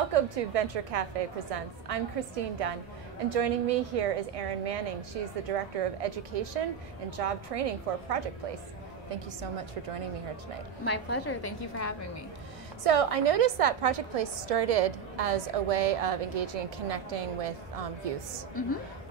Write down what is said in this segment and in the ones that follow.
Welcome to Venture Cafe Presents. I'm Christine Dunn, and joining me here is Aaryn Manning. She's the Director of Education and Job Training for Project Place. Thank you so much for joining me here tonight. My pleasure. Thank you for having me. So I noticed that Project Place started as a way of engaging and connecting with youths.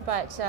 But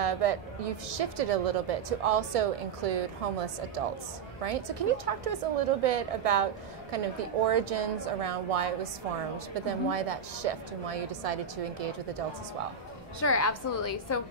you've shifted a little bit to also include homeless adults, right? So can you talk to us a little bit about kind of the origins around why it was formed, but then why that shift and why you decided to engage with adults as well? Sure, absolutely. So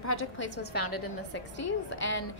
Project Place was founded in the 60s, and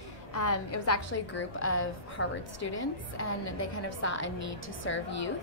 it was actually a group of Harvard students, and they kind of saw a need to serve youth,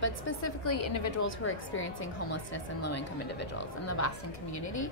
but specifically individuals who are experiencing homelessness and low-income individuals in the Boston community.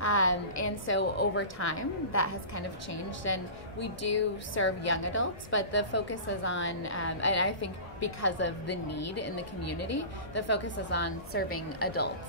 And so over time, that has kind of changed, and we do serve young adults, but the focus is on, and I think because of the need in the community, the focus is on serving adults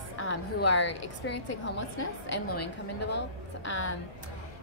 who are experiencing homelessness and low-income adults.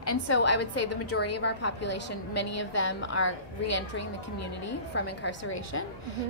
And so I would say the majority of our population, many of them are re-entering the community from incarceration,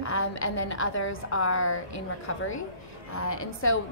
and then others are in recovery. And so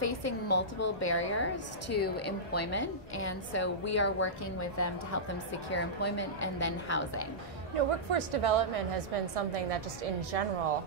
facing multiple barriers to employment, and so we are working with them to help them secure employment and then housing. You know, workforce development has been something that just in general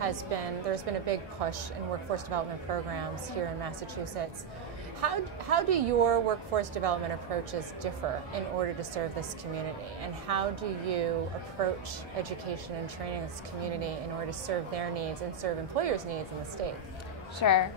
there's been a big push in workforce development programs here in Massachusetts. How do your workforce development approaches differ in order to serve this community? And how do you approach education and training this community in order to serve their needs and serve employers' needs in the state? Sure.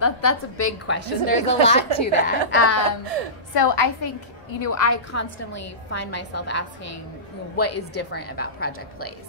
That's a big question. There's a lot to that. So I think, I constantly find myself asking, what is different about Project Place?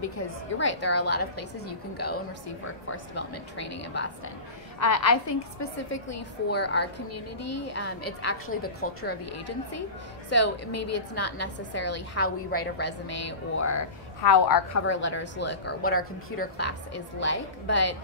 Because you're right, there are a lot of places you can go and receive workforce development training in Boston. I think specifically for our community, it's actually the culture of the agency. So maybe it's not necessarily how we write a resume or how our cover letters look or what our computer class is like, but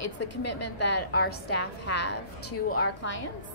it's the commitment that our staff have to our clients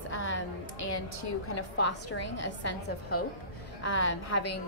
and to kind of fostering a sense of hope, having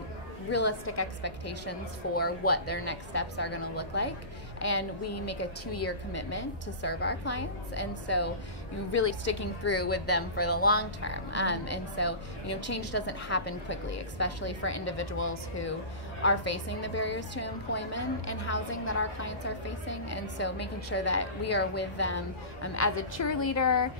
realistic expectations for what their next steps are going to look like. And we make a 2-year commitment to serve our clients, and so you're really sticking through with them for the long term. And so, change doesn't happen quickly, especially for individuals who are facing the barriers to employment and housing that our clients are facing. And so making sure that we are with them as a cheerleader,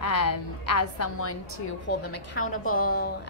as someone to hold them accountable,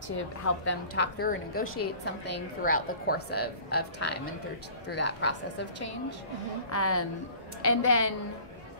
to help them talk through or negotiate something throughout the course of time and through that process of change. And then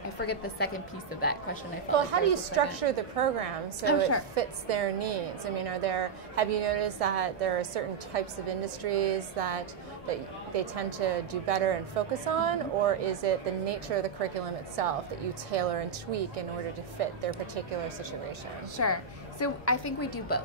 I forget the second piece of that question. Well, how do you structure the program so it fits their needs? I mean, have you noticed that there are certain types of industries that they tend to do better and focus on, or is it the nature of the curriculum itself that you tailor and tweak in order to fit their particular situation? Sure. So I think we do both.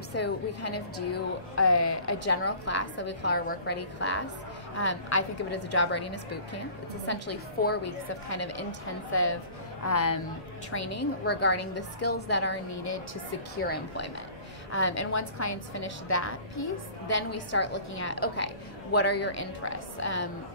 So we kind of do a general class that we call our Work Ready class. I think of it as a job readiness boot camp. It's essentially 4 weeks of kind of intensive training regarding the skills that are needed to secure employment. And once clients finish that piece, then we start looking at, okay, what are your interests?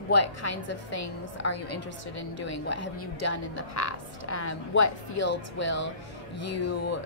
What kinds of things are you interested in doing? What have you done in the past? What fields will you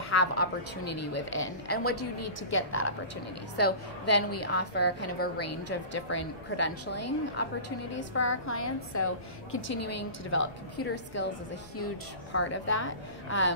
have opportunity within, and what do you need to get that opportunity? So then we offer kind of a range of different credentialing opportunities for our clients. So continuing to develop computer skills is a huge part of that.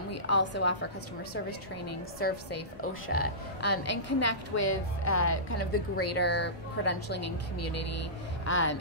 We also offer customer service training, ServSafe, OSHA, and connect with kind of the greater credentialing and community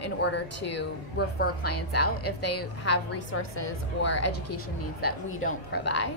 in order to refer clients out if they have resources or education needs that we don't provide.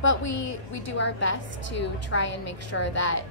But we do our best to try and make sure that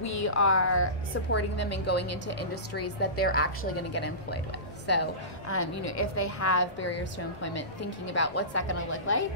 we are supporting them in going into industries that they're actually going to get employed with. So, if they have barriers to employment, thinking about what's that going to look like.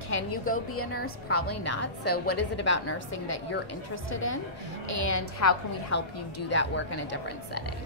Can you go be a nurse? Probably not. So what is it about nursing that you're interested in, and how can we help you do that work in a different setting?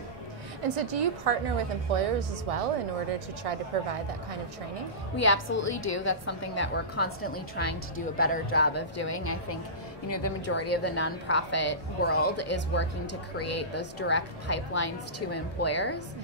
And so do you partner with employers as well in order to try to provide that kind of training? We absolutely do. That's something that we're constantly trying to do a better job of doing. I think, the majority of the nonprofit world is working to create those direct pipelines to employers.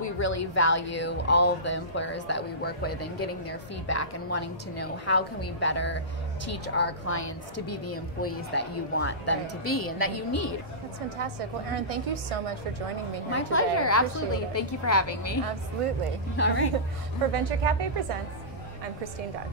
We really value all of the employers that we work with and getting their feedback and wanting to know how can we better teach our clients to be the employees that you want them to be and that you need. That's fantastic. Well, Aaryn, thank you so much for joining me here My today. pleasure. Absolutely. Thank you for having me. Absolutely. All right. For Venture Cafe Presents, I'm Christine Dunn.